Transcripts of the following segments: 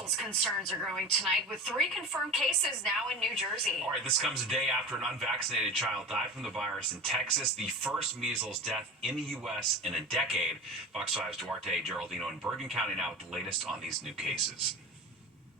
Measles concerns are growing tonight with 3 confirmed cases now in New Jersey. All right, this comes a day after an unvaccinated child died from the virus in Texas, the first measles death in the U.S. in a decade. Fox 5's Duarte Geraldino in Bergen County now with the latest on these new cases.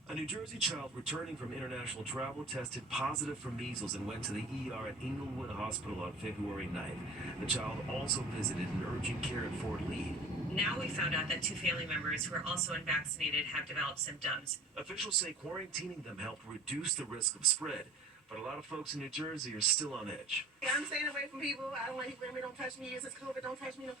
A New Jersey child returning from international travel tested positive for measles and went to the ER at Inglewood Hospital on February 9th. The child also visited an urgent care at Fort Lee. Now we found out that 2 family members who are also unvaccinated have developed symptoms. Officials say quarantining them helped reduce the risk of spread, but a lot of folks in New Jersey are still on edge. I'm staying away from people. I don't want people to don't touch me. This is COVID. Don't touch me. Don't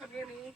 come near me.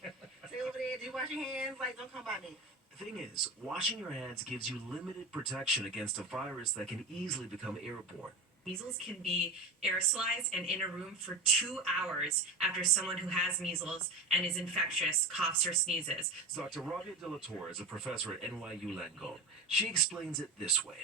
Stay over there. Do you wash your hands? Don't come by me. The thing is, washing your hands gives you limited protection against a virus that can easily become airborne. Measles can be aerosolized and in a room for 2 hours after someone who has measles and is infectious coughs or sneezes. Dr. Rabia De La Torre is a professor at NYU Langone. She explains it this way.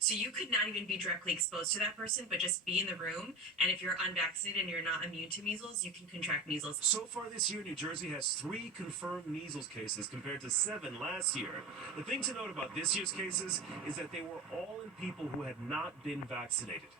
So you could not even be directly exposed to that person, but just be in the room. And if you're unvaccinated and you're not immune to measles, you can contract measles. So far this year, New Jersey has 3 confirmed measles cases compared to 7 last year. The thing to note about this year's cases is that they were all in people who had not been vaccinated.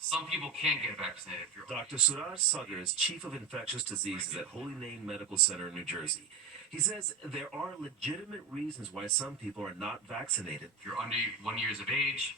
Some people can't get vaccinated if you're... Dr. Suraj Sagar is chief of infectious diseases at Holy Name Medical Center in New Jersey. He says there are legitimate reasons why some people are not vaccinated. If you're under 1 year of age,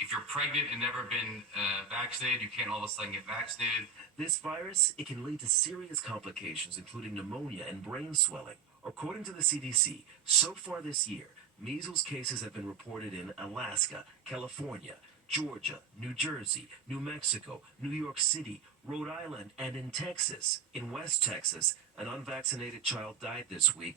if you're pregnant and never been vaccinated, you can't all of a sudden get vaccinated. This virus, it can lead to serious complications, including pneumonia and brain swelling. According to the CDC, so far this year, measles cases have been reported in Alaska, California, Georgia, New Jersey, New Mexico, New York City, Rhode Island, and in Texas. In West Texas, an unvaccinated child died this week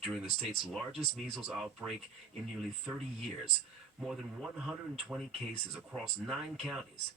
during the state's largest measles outbreak in nearly 30 years. More than 120 cases across 9 counties.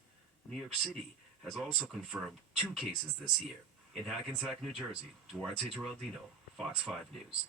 New York City has also confirmed 2 cases this year. In Hackensack, New Jersey, Duarte Geraldino, Fox 5 News.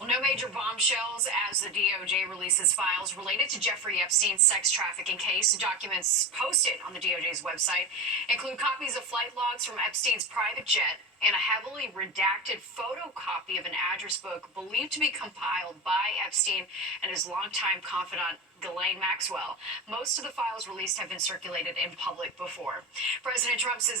Well, no major bombshells as the DOJ releases files related to Jeffrey Epstein's sex trafficking case. Documents posted on the DOJ's website include copies of flight logs from Epstein's private jet and a heavily redacted photocopy of an address book believed to be compiled by Epstein and his longtime confidant, Ghislaine Maxwell. Most of the files released have been circulated in public before. President Trump says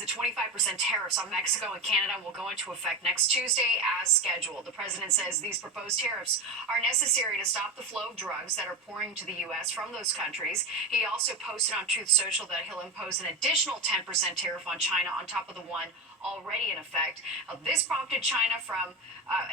the 25% tariffs on Mexico and Canada will go into effect next Tuesday as scheduled. The president says these proposed tariffs are necessary to stop the flow of drugs that are pouring to the U.S. from those countries. He also posted on Truth Social that he'll impose an additional 10% tariff on China on top of the one already in effect. This prompted China from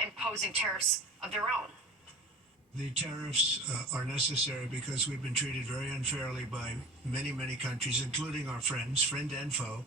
imposing tariffs of their own. The tariffs are necessary because we've been treated very unfairly by many, many countries, including our friends, friend and foe.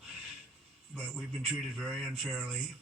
But we've been treated very unfairly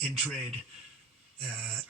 in trade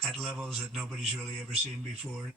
at levels that nobody's really ever seen before.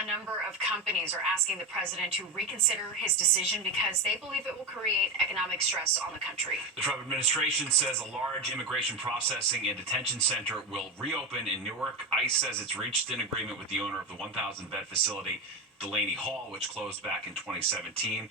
A number of companies are asking the president to reconsider his decision because they believe it will create economic stress on the country. The Trump administration says a large immigration processing and detention center will reopen in Newark. ICE says it's reached an agreement with the owner of the 1,000-bed facility, Delaney Hall, which closed back in 2017.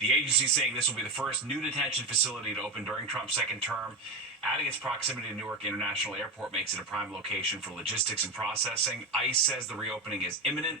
The agency saying this will be the first new detention facility to open during Trump's second term. Adding its proximity to Newark International Airport makes it a prime location for logistics and processing. ICE says the reopening is imminent,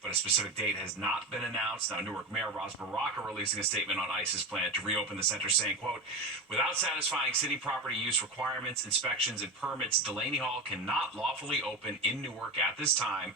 but a specific date has not been announced. Now, Newark Mayor Ras Baraka releasing a statement on ICE's plan to reopen the center, saying, quote, without satisfying city property use requirements, inspections, and permits, Delaney Hall cannot lawfully open in Newark at this time.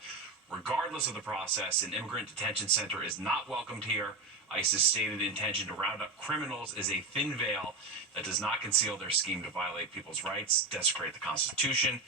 Regardless of the process, an immigrant detention center is not welcomed here. ICE's stated intention to round up criminals is a thin veil that does not conceal their scheme to violate people's rights, desecrate the Constitution,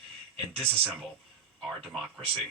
and disassemble our democracy.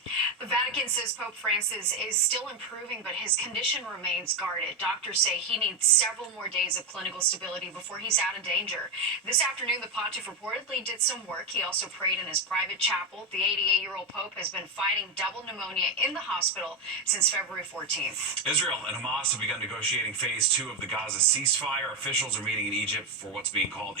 The Vatican says Pope Francis is still improving, but his condition remains guarded. Doctors say he needs several more days of clinical stability before he's out of danger. This afternoon, the pontiff reportedly did some work. He also prayed in his private chapel. The 88-year-old Pope has been fighting double pneumonia in the hospital since February 14th. Israel and Hamas have begun negotiating phase 2 of the Gaza ceasefire. Officials are meeting in Egypt for what's being called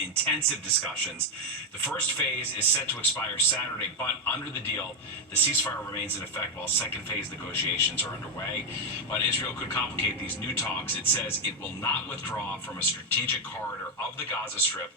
intensive discussions. The first phase is set to expire Saturday, but under the deal, the ceasefire remains in effect while second phase negotiations are underway. But Israel could complicate these new talks. It says it will not withdraw from a strategic corridor of the Gaza Strip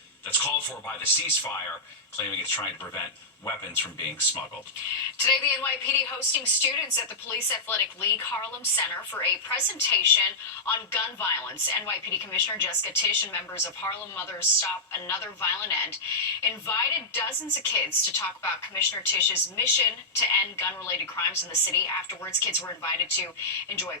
that's called for by the ceasefire, claiming it's trying to prevent weapons from being smuggled. Today, the NYPD hosting students at the Police Athletic League Harlem Center for a presentation on gun violence. NYPD Commissioner Jessica Tisch and members of Harlem Mothers Stop Another Violent End invited dozens of kids to talk about Commissioner Tisch's mission to end gun-related crimes in the city. Afterwards, kids were invited to enjoy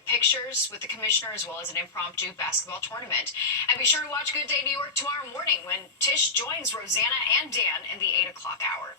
pictures with the commissioner as well as an impromptu basketball tournament. And be sure to watch Good Day New York tomorrow morning when Tisch joins Rosanna and Dan in the 8 o'clock hour.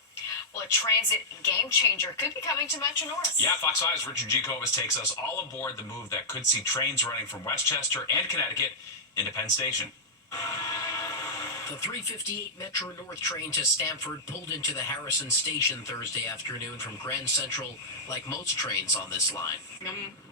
Well, a transit game changer could be coming to Metro North. Yeah, Fox 5's Richard G. Kovas takes us all aboard the move that could see trains running from Westchester and Connecticut into Penn Station. The 358 Metro North train to Stamford pulled into the Harrison station Thursday afternoon from Grand Central, like most trains on this line.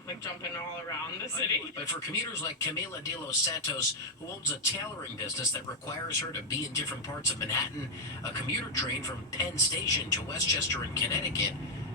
I'm jumping all around the city. But for commuters like Camila de los Santos, who owns a tailoring business that requires her to be in different parts of Manhattan, a commuter train from Penn Station to Westchester in Connecticut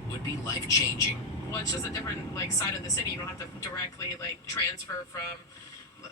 would be life-changing. Well, it's just a different side of the city. You don't have to directly transfer from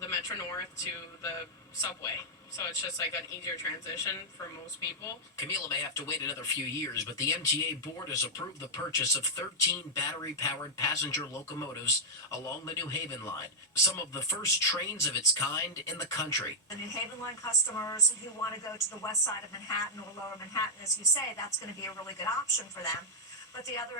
the Metro North to the subway. So it's just an easier transition for most people. Camila may have to wait another few years, but the MTA board has approved the purchase of 13 battery-powered passenger locomotives along the New Haven line, some of the first trains of its kind in the country. The New Haven line customers who want to go to the west side of Manhattan or lower Manhattan, as you say, that's going to be a really good option for them. But the other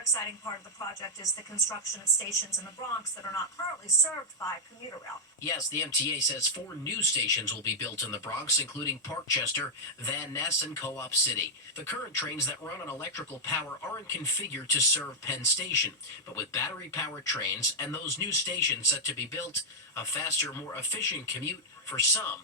exciting part of the project is the construction of stations in the Bronx that are not currently served by commuter rail. Yes, the MTA says 4 new stations will be built in the Bronx, including Parkchester, Van Ness, and Co-op City. The current trains that run on electrical power aren't configured to serve Penn Station, but with battery-powered trains and those new stations set to be built, a faster, more efficient commute for some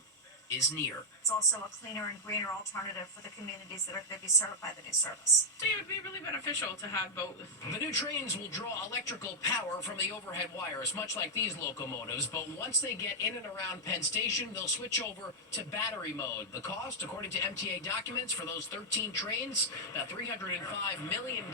is near. It's also a cleaner and greener alternative for the communities that are going to be served by the new service. So it would be really beneficial to have both. The new trains will draw electrical power from the overhead wires, much like these locomotives, but once they get in and around Penn Station, they'll switch over to battery mode. The cost, according to MTA documents, for those 13 trains, about $305 million,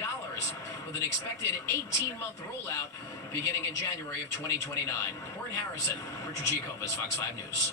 with an expected 18-month rollout beginning in January of 2029. We're in Harrison. Richard G. Kovas, Fox 5 News.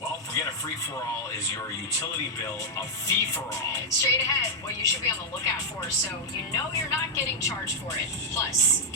Well, forget a free-for-all. Is your utility bill a fee-for-all? Straight ahead, what you should be on the lookout for so you know you're not getting charged for it. Plus,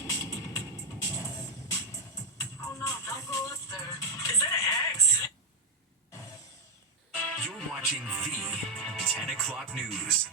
Oh no, don't go up there. Is that an axe? You're watching the 10 o'clock news.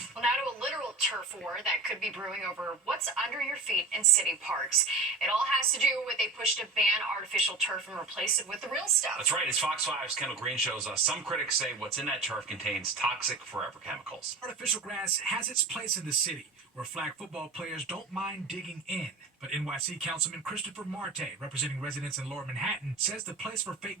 well, now to a literal turf war that could be brewing over what's under your feet in city parks. It all has to do with a push to ban artificial turf and replace it with the real stuff. That's right. As Fox 5's Kendall Green shows us, some critics say what's in that turf contains toxic forever chemicals. Artificial grass has its place in the city, where flag football players don't mind digging in. But NYC Councilman Christopher Marte, representing residents in Lower Manhattan, says the place for fake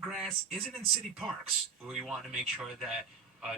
grass isn't in city parks. We want to make sure that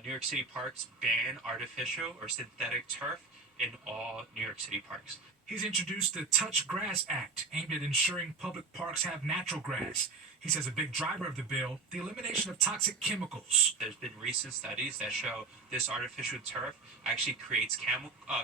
New York City parks ban artificial or synthetic turf in all New York City parks. He's introduced the Touch Grass Act, aimed at ensuring public parks have natural grass. He says a big driver of the bill, the elimination of toxic chemicals. There's been recent studies that show this artificial turf actually creates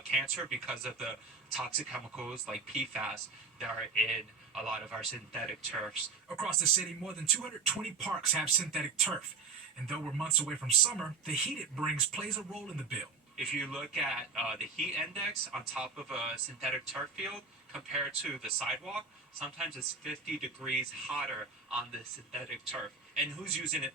cancer because of the toxic chemicals like PFAS that are in a lot of our synthetic turfs. Across the city, more than 220 parks have synthetic turf. And though we're months away from summer, the heat it brings plays a role in the bill. If you look at the heat index on top of a synthetic turf field compared to the sidewalk, sometimes it's 50 degrees hotter on the synthetic turf. And who's using it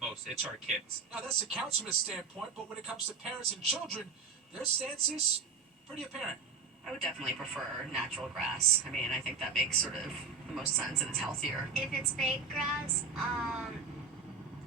most? It's our kids. Now, that's the councilman's standpoint, but when it comes to parents and children, their stance is pretty apparent. I would definitely prefer natural grass. I mean, I think that makes sort of the most sense and it's healthier. If it's fake grass,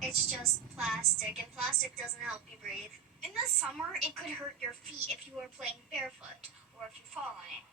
it's just plastic, and plastic doesn't help you breathe. In the summer, it could hurt your feet if you were playing barefoot, or if you fall on it.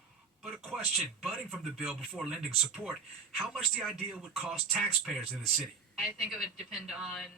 But a question budding from the bill before lending support, how much the idea would cost taxpayers in the city? I think it would depend on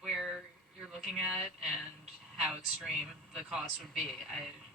where you're looking at and how extreme the cost would be.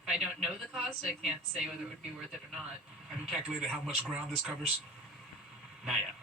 If I don't know the cost, I can't say whether it would be worth it or not. Have you calculated how much ground this covers? Not yet.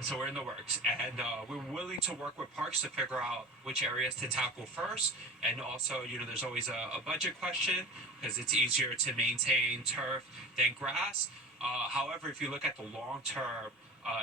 So we're in the works, and we're willing to work with parks to figure out which areas to tackle first. And also, there's always a budget question because it's easier to maintain turf than grass. However, if you look at the long term,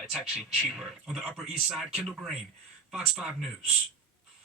it's actually cheaper. On the Upper East Side, Kendall Green, Fox 5 News.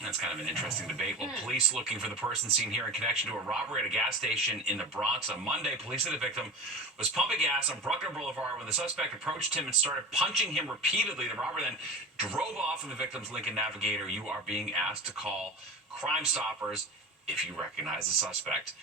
That's kind of an interesting debate. Well, police looking for the person seen here in connection to a robbery at a gas station in the Bronx on Monday. Police said the victim was pumping gas on Bruckner Boulevard when the suspect approached him and started punching him repeatedly. The robber then drove off in the victim's Lincoln Navigator. You are being asked to call Crime Stoppers if you recognize the suspect.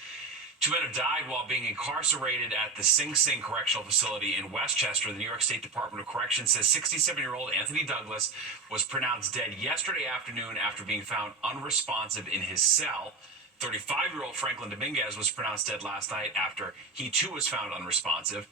2 men have died while being incarcerated at the Sing Sing Correctional Facility in Westchester. The New York State Department of Corrections says 67-year-old Anthony Douglas was pronounced dead yesterday afternoon after being found unresponsive in his cell. 35-year-old Franklin Dominguez was pronounced dead last night after he too was found unresponsive.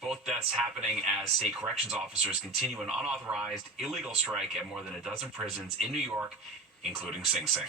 Both deaths happening as state corrections officers continue an unauthorized illegal strike at more than a dozen prisons in New York, including Sing Sing.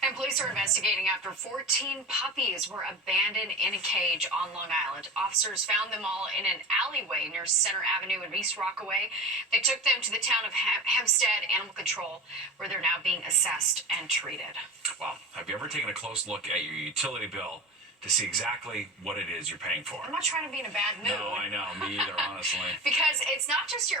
And police are investigating after 14 puppies were abandoned in a cage on Long Island. Officers found them all in an alleyway near Center Avenue in East Rockaway. They took them to the town of Hempstead Animal Control, where they're now being assessed and treated. Well, have you ever taken a close look at your utility bill to see exactly what it is you're paying for? I'm not trying to be in a bad mood. No, I know. Me either, honestly. Because it's not just your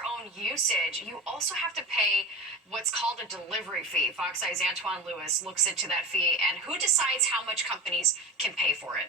own usage. You also have to pay what's called a delivery fee. Fox Eye's Antoine Lewis looks into that fee and who decides how much companies can pay for it.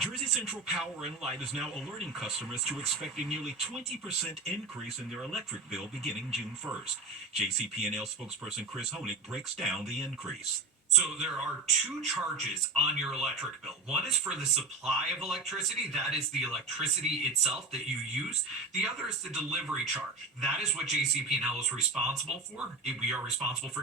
Jersey Central Power and Light is now alerting customers to expect a nearly 20% increase in their electric bill beginning June 1st. JCP&L spokesperson Chris Honig breaks down the increase. So there are two charges on your electric bill. One is for the supply of electricity. That is the electricity itself that you use. The other is the delivery charge. That is what JCP&L is responsible for. We are responsible for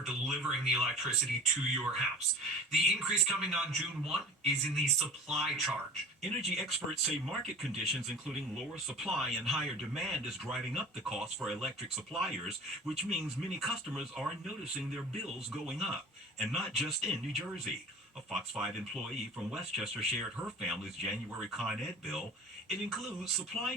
delivering the electricity to your house. The increase coming on June 1 is in the supply charge. Energy experts say market conditions, including lower supply and higher demand, is driving up the cost for electric suppliers, which means many customers are noticing their bills going up. And not just in New Jersey. A Fox 5 employee from Westchester shared her family's January Con Ed bill. It includes supply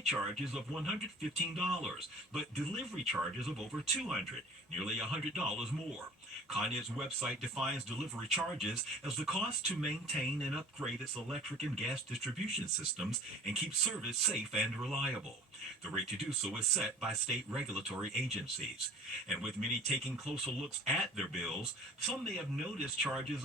charges of $115, but delivery charges of over $200, nearly $100 more. Con Ed's website defines delivery charges as the cost to maintain and upgrade its electric and gas distribution systems and keep service safe and reliable. The rate to do so is set by state regulatory agencies. And with many taking closer looks at their bills, some may have noticed charges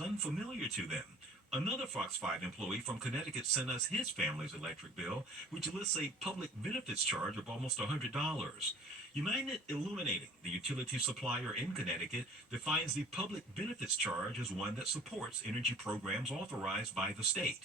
unfamiliar to them. Another Fox 5 employee from Connecticut sent us his family's electric bill, which lists a public benefits charge of almost $100. United Illuminating, the utility supplier in Connecticut, defines the public benefits charge as one that supports energy programs authorized by the state.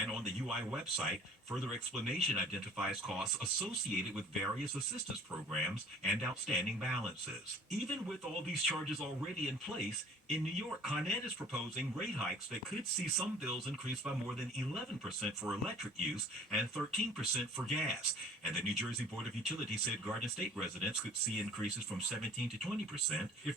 And on the UI website, further explanation identifies costs associated with various assistance programs and outstanding balances. Even with all these charges already in place, in New York, Con Ed is proposing rate hikes that could see some bills increase by more than 11% for electric use and 13% for gas. And the New Jersey Board of Utilities said Garden State residents could see increases from 17 to 20% if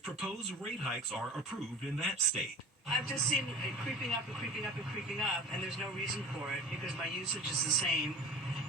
proposed rate hikes are approved in that state. I've just seen it creeping up and creeping up and creeping up, and there's no reason for it because my usage is the same,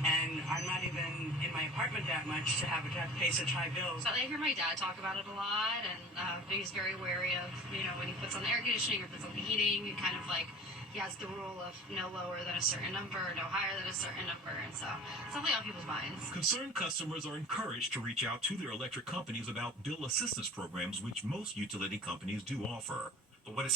and I'm not even in my apartment that much to have to pay such high bills. I hear my dad talk about it a lot, and he's very wary of, when he puts on the air conditioning or puts on the heating, and kind of like he has the rule of no lower than a certain number, no higher than a certain number, and so it's definitely on people's minds. Concerned customers are encouraged to reach out to their electric companies about bill assistance programs, which most utility companies do offer. But what is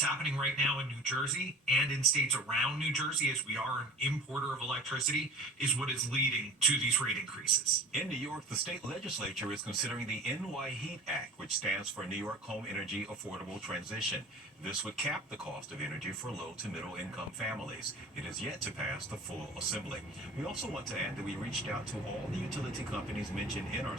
happening right now in New Jersey and in states around New Jersey, as we are an importer of electricity, is what is leading to these rate increases. In New York, the state legislature is considering the NY HEAT Act, which stands for New York Home Energy Affordable Transition. This would cap the cost of energy for low to middle income families. It is yet to pass the full assembly. We also want to add that we reached out to all the utility companies mentioned in our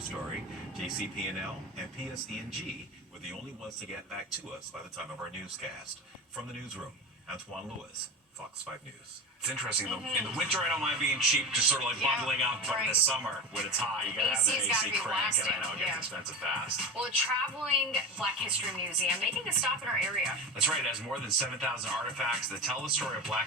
story. JCP&L and PSE&G were the only ones to get back to us by the time of our newscast. From the newsroom, Antoine Lewis, Fox 5 News. It's interesting, though. In the winter, I don't mind being cheap, just sort of like bundling up, but in the summer, when it's hot, you gotta have that AC crank, and I know it gets expensive fast. Well, a traveling Black History Museum making a stop in our area. That's right. It has more than 7,000 artifacts that tell the story of Black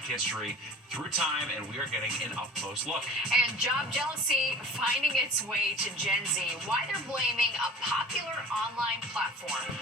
history through time, and we are getting an up-close look. And job jealousy finding its way to Gen Z. Why they're blaming a popular online platform.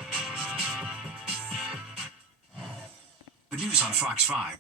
The news on Fox 5.